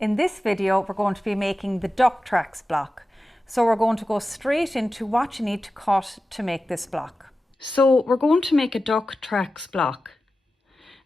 In this video, we're going to be making the duck tracks block. So we're going to go straight into what you need to cut to make this block. So we're going to make a duck tracks block.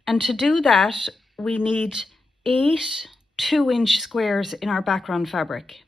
And to do that, we need 8 2-inch squares in our background fabric.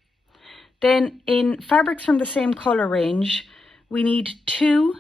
Then in fabrics from the same colour range, we need 2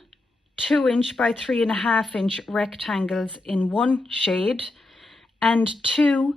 2-inch by 3.5-inch rectangles in one shade and 2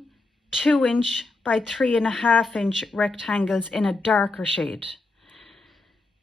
2-inch by 3.5-inch rectangles in a darker shade.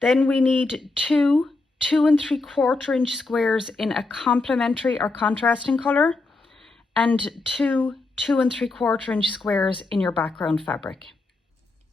Then we need 2 2 3/4-inch squares in a complementary or contrasting colour and 2 2 3/4-inch squares in your background fabric.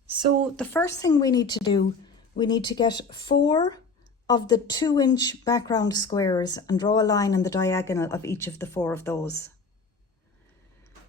So the first thing we need to do, we need to get 4 of the 2-inch background squares and draw a line on the diagonal of each of the 4 of those.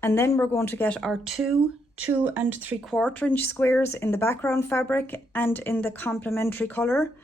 And then we're going to get our 2 2 3/4-inch squares in the background fabric and in the complementary colour,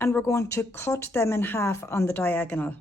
and we're going to cut them in half on the diagonal.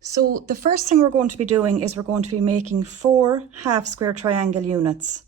So the first thing we're going to be doing is we're going to be making 4 half square triangle units.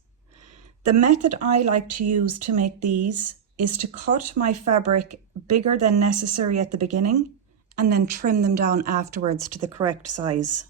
The method I like to use to make these is to cut my fabric bigger than necessary at the beginning and then trim them down afterwards to the correct size.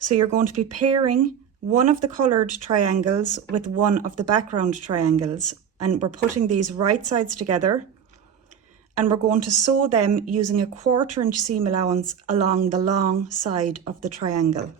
So you're going to be pairing one of the coloured triangles with one of the background triangles, and we're putting these right sides together, and we're going to sew them using a 1/4-inch seam allowance along the long side of the triangle.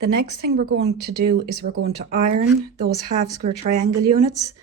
The next thing we're going to do is we're going to iron those half square triangle units,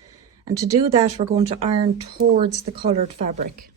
and to do that we're going to iron towards the coloured fabric.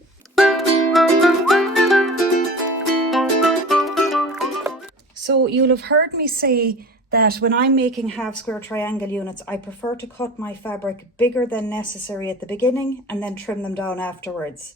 So you'll have heard me say that when I'm making half square triangle units, I prefer to cut my fabric bigger than necessary at the beginning and then trim them down afterwards.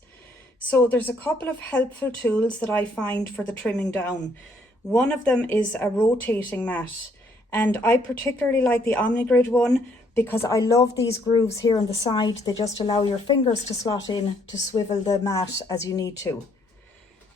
So there's a couple of helpful tools that I find for the trimming down. One of them is a rotating mat, and I particularly like the OmniGrid one because I love these grooves here on the side. They just allow your fingers to slot in to swivel the mat as you need to.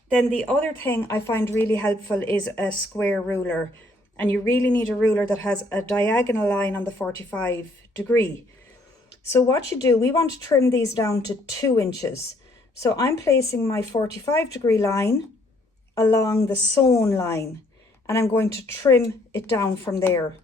Then the other thing I find really helpful is a square ruler, and you really need a ruler that has a diagonal line on the 45 degree. So what you do, we want to trim these down to 2 inches. So I'm placing my 45-degree line along the sewn line, and I'm going to trim it down from there.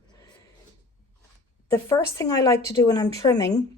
The first thing I like to do when I'm trimming,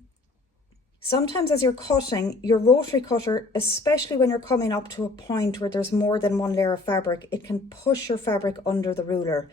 sometimes as you're cutting, your rotary cutter, especially when you're coming up to a point where there's more than one layer of fabric, it can push your fabric under the ruler.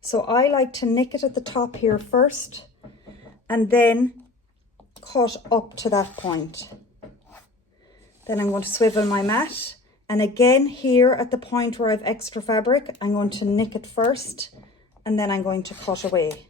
So I like to nick it at the top here first and then cut up to that point. Then I'm going to swivel my mat. And again, here at the point where I've extra fabric, I'm going to nick it first and then I'm going to cut away.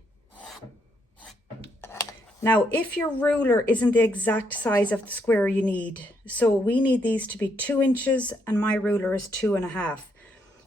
Now, if your ruler isn't the exact size of the square you need, so we need these to be 2 inches and my ruler is 2.5.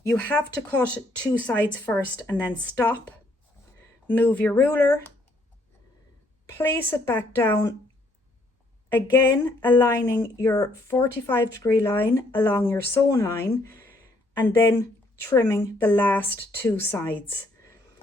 You have to cut 2 sides first and then stop, move your ruler, place it back down, again aligning your 45-degree line along your sewn line and then trimming the last 2 sides.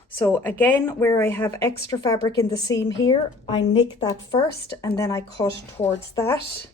So again, where I have extra fabric in the seam here, I nick that first and then I cut towards that.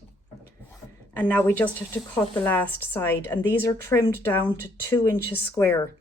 And now we just have to cut the last side, and these are trimmed down to 2 inches square.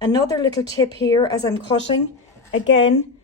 Another little tip here as I'm cutting, again,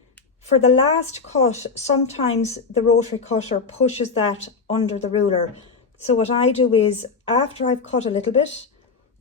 for the last cut, sometimes the rotary cutter pushes that under the ruler. So what I do is, after I've cut a little bit,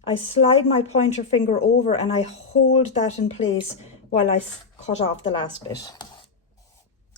I slide my pointer finger over and I hold that in place while I cut off the last bit.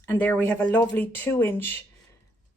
And there we have a lovely 2-inch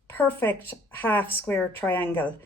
perfect half square triangle.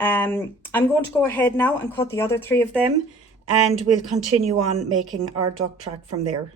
I'm going to go ahead now and cut the other 3 of them, and we'll continue on making our duck track from there.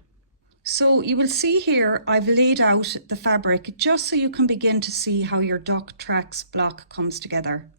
So you will see here I've laid out the fabric just so you can begin to see how your duck tracks block comes together.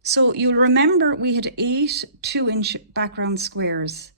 So you'll remember we had 8 2-inch background squares.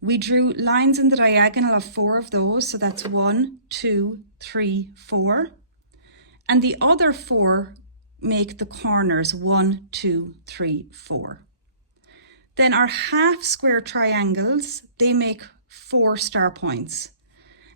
We drew lines in the diagonal of 4 of those, so that's 1, 2, 3, 4. And the other 4 make the corners 1, 2, 3, 4. Then our half square triangles, they make 4 star points.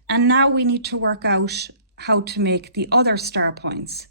And now we need to work out how to make the other star points.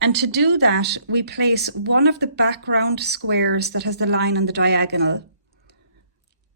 And to do that, we place one of the background squares that has the line on the diagonal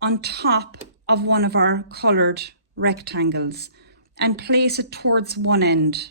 on top of one of our coloured rectangles and place it towards one end.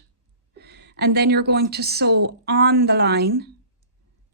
And then you're going to sew on the line,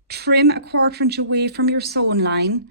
trim a 1/4 inch away from your sewn line,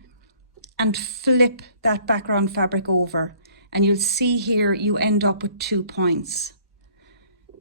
and flip that background fabric over. And you'll see here you end up with 2 points.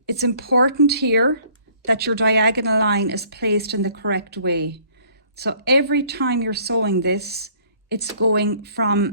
It's important here that your diagonal line is placed in the correct way. So every time you're sewing this, it's going from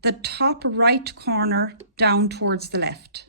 the top right corner down towards the left.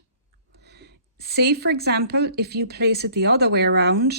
Say, for example, if you place it the other way around,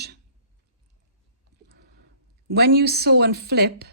when you sew and flip,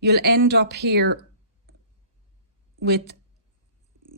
you'll end up here with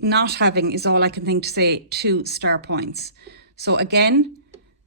not having, is all I can think to say, 2 star points. So again,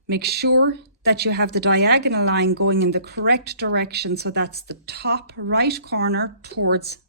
make sure that you have the diagonal line going in the correct direction. So that's the top right corner towards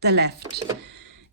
the left.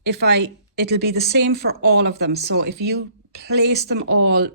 It'll be the same for all of them. So if you place them all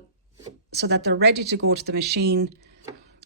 so that they're ready to go to the machine,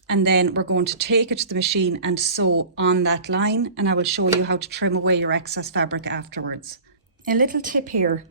and then we're going to take it to the machine and sew on that line, and I will show you how to trim away your excess fabric afterwards. A little tip here,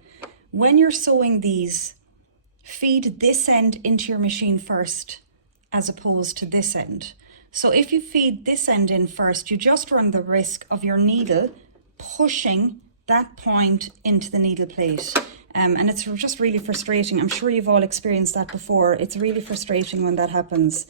when you're sewing these, feed this end into your machine first as opposed to this end. So if you feed this end in first, you just run the risk of your needle pushing that point into the needle plate. And it's just really frustrating. I'm sure you've all experienced that before. It's really frustrating when that happens.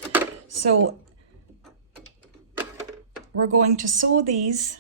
So we're going to sew these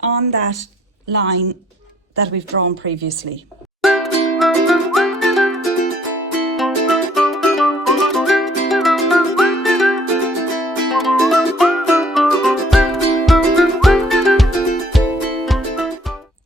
on that line that we've drawn previously.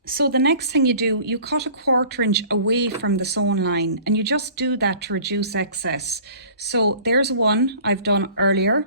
So the next thing you do, you cut a 1/4 inch away from the sewn line, and you just do that to reduce excess. So there's one I've done earlier.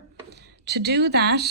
To do that,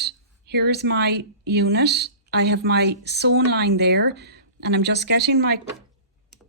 here's my unit. I have my sewn line there, and I'm just getting my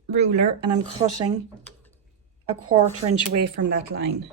ruler and I'm cutting a 1/4 inch away from that line.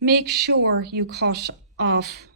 Make sure you cut off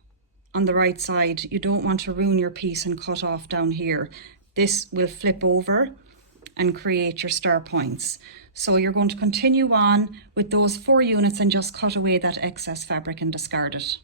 on the right side. You don't want to ruin your piece and cut off down here. This will flip over and create your star points. So you're going to continue on with those 4 units and just cut away that excess fabric and discard it.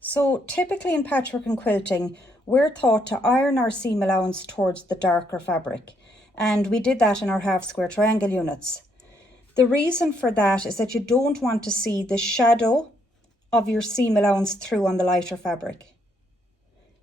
So typically in patchwork and quilting, we're taught to iron our seam allowance towards the darker fabric. And we did that in our half square triangle units. The reason for that is that you don't want to see the shadow of your seam allowance through on the lighter fabric.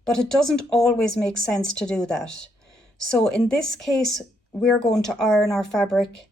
But it doesn't always make sense to do that. So in this case, we're going to iron our fabric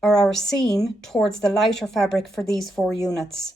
or our seam towards the lighter fabric for these 4 units.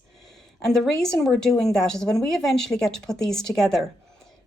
And the reason we're doing that is when we eventually get to put these together,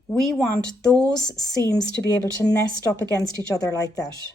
we want those seams to be able to nest up against each other like that.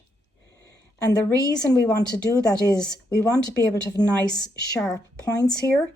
And the reason we want to do that is we want to be able to have nice sharp points here.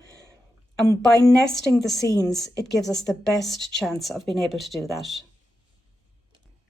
And by nesting the seams, it gives us the best chance of being able to do that.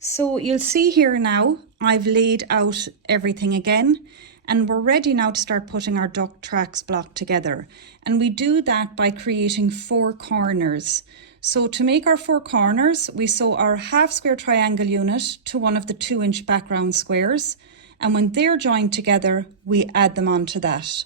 So you'll see here now, I've laid out everything again, and we're ready now to start putting our duck tracks block together. And we do that by creating 4 corners. So to make our 4 corners, we sew our half square triangle unit to one of the 2 inch background squares. And when they're joined together, we add them onto that.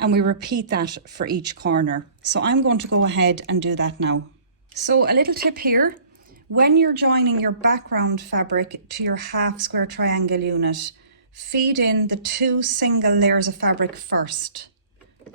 And we repeat that for each corner. So I'm going to go ahead and do that now. So a little tip here. When you're joining your background fabric to your half square triangle unit, feed in the 2 single layers of fabric first,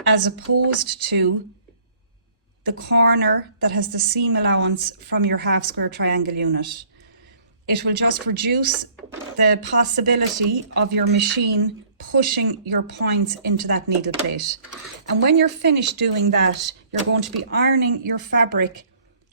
as opposed to the corner that has the seam allowance from your half square triangle unit. It will just reduce the possibility of your machine pushing your points into that needle plate. And when you're finished doing that, you're going to be ironing your fabric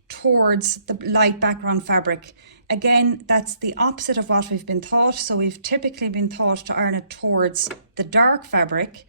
towards the light background fabric. Again, that's the opposite of what we've been taught. So we've typically been taught to iron it towards the dark fabric,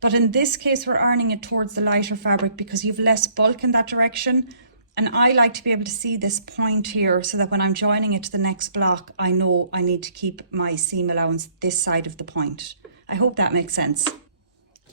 but in this case we're ironing it towards the lighter fabric because you've less bulk in that direction. And I like to be able to see this point here so that when I'm joining it to the next block, I know I need to keep my seam allowance this side of the point. I hope that makes sense.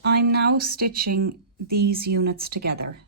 I'm now stitching these units together.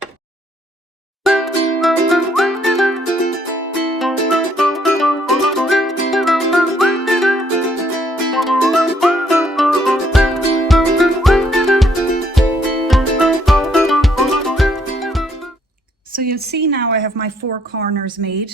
So you'll see now I have my 4 corners made,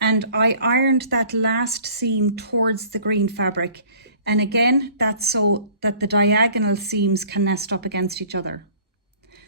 and I ironed that last seam towards the green fabric. And again, that's so that the diagonal seams can nest up against each other.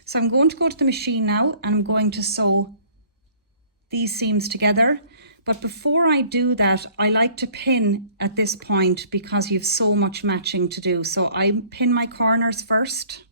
So I'm going to go to the machine now and I'm going to sew these seams together. But before I do that, I like to pin at this point because you've so much matching to do. So I pin my corners first.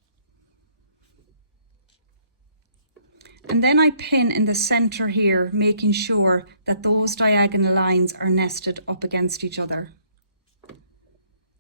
And then I pin in the center here, making sure that those diagonal lines are nested up against each other.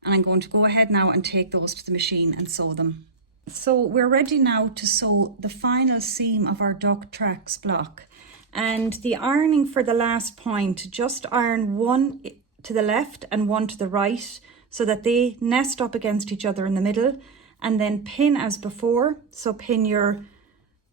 And I'm going to go ahead now and take those to the machine and sew them. So we're ready now to sew the final seam of our duck tracks block. And the ironing for the last point, just iron one to the left and one to the right so that they nest up against each other in the middle, and then pin as before. So pin your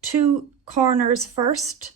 2 corners first,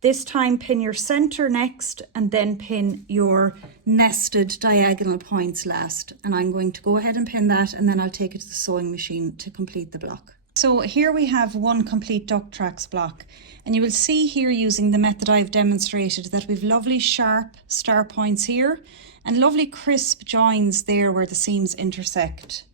this time pin your center next, and then pin your nested diagonal points last. And I'm going to go ahead and pin that, and then I'll take it to the sewing machine to complete the block. So here we have one complete duck tracks block, and you will see here using the method I've demonstrated that we've lovely sharp star points here and lovely crisp joins there where the seams intersect.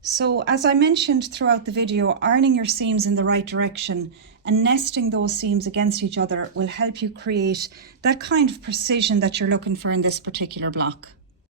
So as I mentioned throughout the video, ironing your seams in the right direction and nesting those seams against each other will help you create that kind of precision that you're looking for in this particular block.